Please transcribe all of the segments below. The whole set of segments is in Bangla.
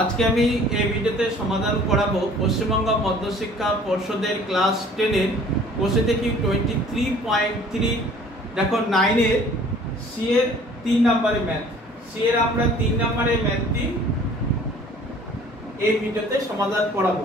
আজকে আমি এই ভিডিওতে সমাধান করাবো পশ্চিমবঙ্গ মধ্যশিক্ষা পর্ষদের ক্লাস 10 এর কোশ্চেন থেকে 23.3 দেখো 9 এর সি এর 3 নম্বরের ম্যাথ। সি এর আমরা 3 নম্বরের ম্যাথটি এই ভিডিওতে সমাধান করাবো।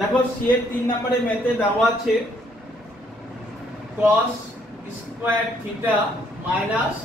দেখো সি এর 3 নম্বরের ম্যাথে দেওয়া আছে cos square theta minus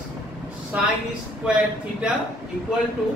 sin square theta equal to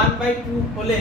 1/2 হলে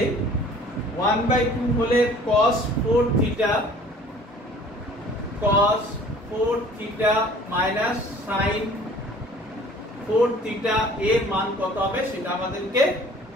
1/2 হলে cos 4 theta minus sin 4 theta এর মান কত হবে সেটা আমাদেরকে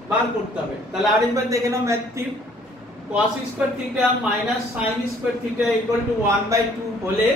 বার করতে হবে। তাহলে আরেকবার দেখে নাও ম্যাথটি। cos square theta minus sin square theta equal to 1/2 হলে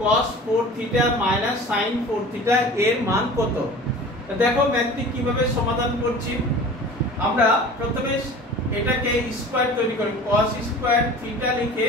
cos 4 theta minus sin 4 theta এর মান কত। দেখো ম্যাথটি কিভাবে সমাধান করছি। আমরা প্রথমে এটাকে স্কয়ার তৈরি করি, cos স্কয়ার থিটা লিখে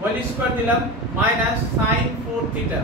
হোল স্কয়ার দিলাম মাইনাস sin 4 থিটা।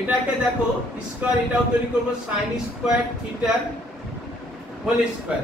এটাকে দেখো স্কয়ার এটাও তৈরি করব sin square theta whole square.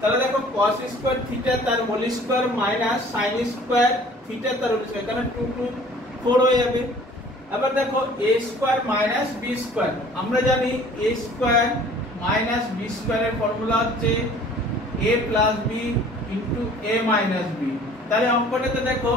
তাহলে দেখো cos স্কয়ার থিটা তার whole square minus sin square theta তার হোল স্কয়ার, কারণ 2 2 4 হয়ে যাবে। আবার দেখো a square minus b square. আমরা জানি a স্কয়ার মাইনাস b স্কয়ারের ফর্মুলা হচ্ছে a plus b into a minus b। তাহলে অঙ্কটাতে দেখো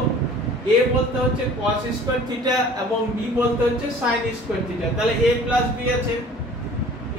a বলতে হচ্ছে cos স্কয়ার থিটা এবং b বলতে হচ্ছে sin স্কয়ার থিটা। তাহলে a প্লাস b আছে,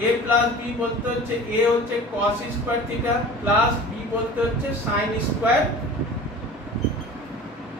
a প্লাস b বলতে হচ্ছে a হচ্ছে cos square theta plus b বলতে হচ্ছে sin স্কয়ার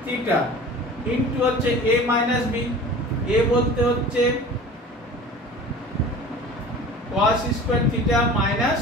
থিটা ইনটু হচ্ছে a মাইনাস b। a বলতে হচ্ছে cos square theta minus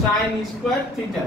sin square theta.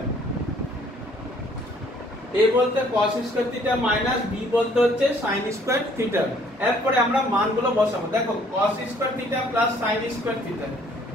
a বলতে cos square theta minus b বলতে হচ্ছে sin স্কয়ার থিটা। এরপরে আমরা মানগুলো বসাবো। দেখো cos square theta plus sin square theta,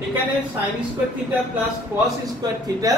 এখানে sin square theta plus cos square theta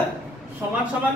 সমান সমান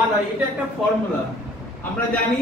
1 হয়। এটা একটা ফর্মুলা, আমরা জানি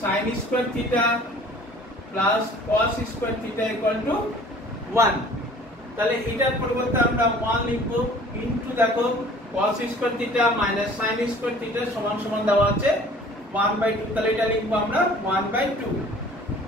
sin square theta plus cos square theta equal to 1। তাহলে এটার পরিবর্তে আমরা 1 লিখব ইনটু দেখো cos square theta minus sin square theta সমান সমান দেওয়া আছে 1/2। তাহলে এটা লিখব আমরা 1/2।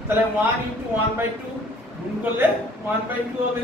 তাহলে 1 ইনটু 1/2 গুণ করলে 1/2 হবে।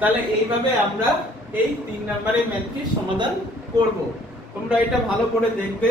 তাহলে এইভাবে আমরা এই 3 নম্বরের ম্যাথটি সমাধান করব। তোমরা এটা ভালো করে দেখবে,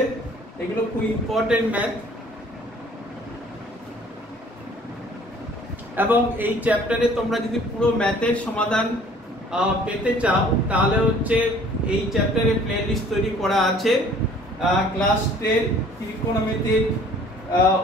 এগুলো খুব ইম্পর্টেন্ট ম্যাথ। এবং এই চ্যাপ্টারে তোমরা যদি পুরো ম্যাথের সমাধান পেতে চাও তাহলে হচ্ছে এই চ্যাপ্টারে প্লেলিস্ট তৈরি করা আছে। ক্লাস 10 ত্রিকোণমিতিক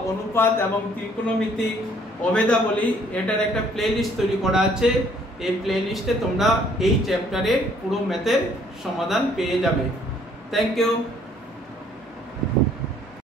অনুপাত এবং ত্রিকোণমিতিক অভেদাবলী, এটার একটা প্লেলিস্ট তৈরি করা আছে। এই প্লেলিস্টে তোমরা এই চ্যাপ্টারের পুরো ম্যাথের সমাধান পেয়ে যাবে। Thank you.